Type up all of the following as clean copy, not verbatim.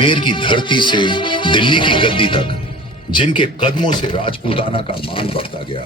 अजमेर की धरती से दिल्ली की गद्दी तक जिनके कदमों से राजपूताना का मान बढ़ता गया,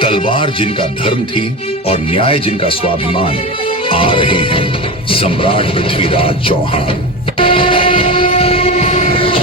तलवार जिनका धर्म थी और न्याय जिनका स्वाभिमान, आ रहे हैं सम्राट पृथ्वीराज चौहान।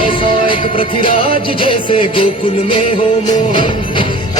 ऐसा एक पृथ्वीराज जैसे गोकुल में हो मोहन,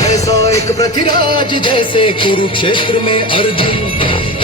ऐसा एक पृथ्वीराज जैसे कुरुक्षेत्र में अर्जुन,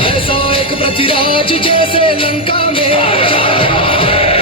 ऐसा एक पृथ्वीराज जैसे लंका में राजा,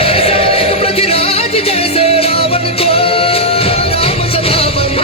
ऐसा एक पृथ्वीराज जैसे रावण को राम सदा बन।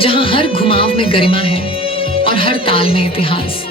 जहाँ हर घुमाव में गरिमा है और हर ताल में इतिहास,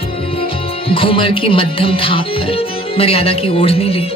घूमर की मध्यम थाप पर मर्यादा की ओढ़नी ले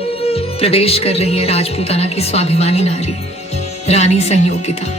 प्रवेश कर रही है राजपूताना की स्वाभिमानी नारी रानी संयोगिता।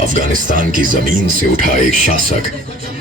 अफगानिस्तान की जमीन से उठा एक शासक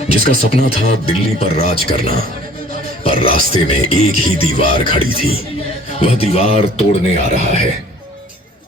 जिसका सपना था दिल्ली पर राज करना, पर रास्ते में एक ही दीवार खड़ी थी। वह दीवार तोड़ने आ रहा है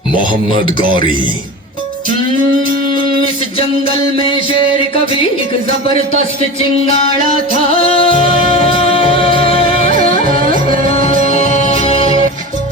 मोहम्मद गौरी। इस जंगल में शेर कभी एक जबरदस्त चिंगाड़ा था,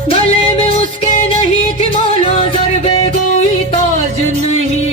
गले में उसके नहीं थी माला ज़रबे कोई ताज नहीं,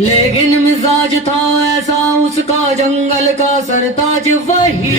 लेकिन मिजाज था ऐसा उसका जंगल का सरताज वही।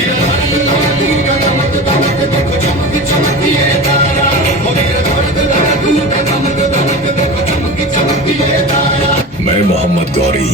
मैं मोहम्मद गौरी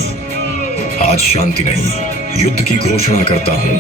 आज शांति नहीं युद्ध की घोषणा करता हूँ।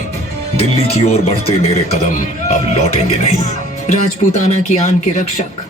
दिल्ली की ओर बढ़ते मेरे कदम अब लौटेंगे नहीं। राजपूताना की आन के रक्षक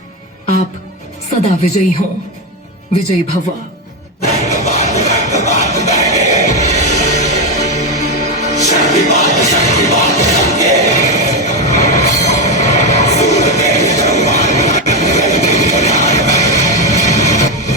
आप सदा विजयी हों, विजयी भव।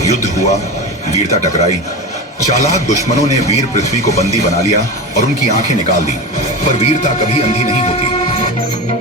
युद्ध हुआ, वीरता टकराई, चालाक दुश्मनों ने वीर पृथ्वी को बंदी बना लिया और उनकी आंखें निकाल दी, पर वीरता कभी अंधी नहीं होती।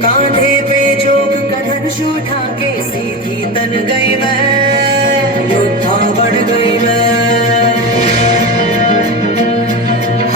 कांधे पे जोग का धनुष उठा के सीधी तन गई मैं, योद्धा बढ़ गई मैं,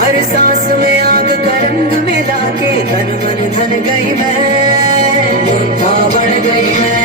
हर सांस में आग का रंग मिला के तन मन धन गई मैं, योद्धा बढ़ गई मैं।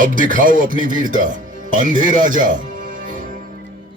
अब दिखाओ अपनी वीरता, अंधे राजा।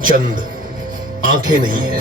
चंद आंखें नहीं है,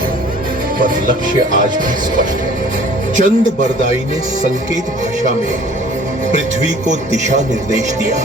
पर लक्ष्य आज भी स्पष्ट है। चंद बरदाई ने संकेत भाषा में पृथ्वी को दिशा निर्देश दिया।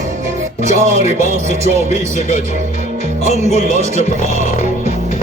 4 बांस 24 गज, अंगुल अष्ट प्रहार,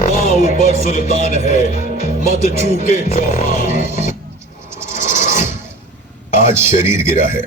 पांव पर सुल्तान है, मत चूके चौहान। आज शरीर गिरा है,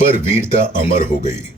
पर वीरता अमर हो गई।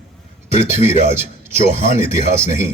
पृथ्वीराज चौहान इतिहास नहीं,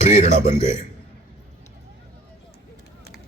प्रेरणा बन गए।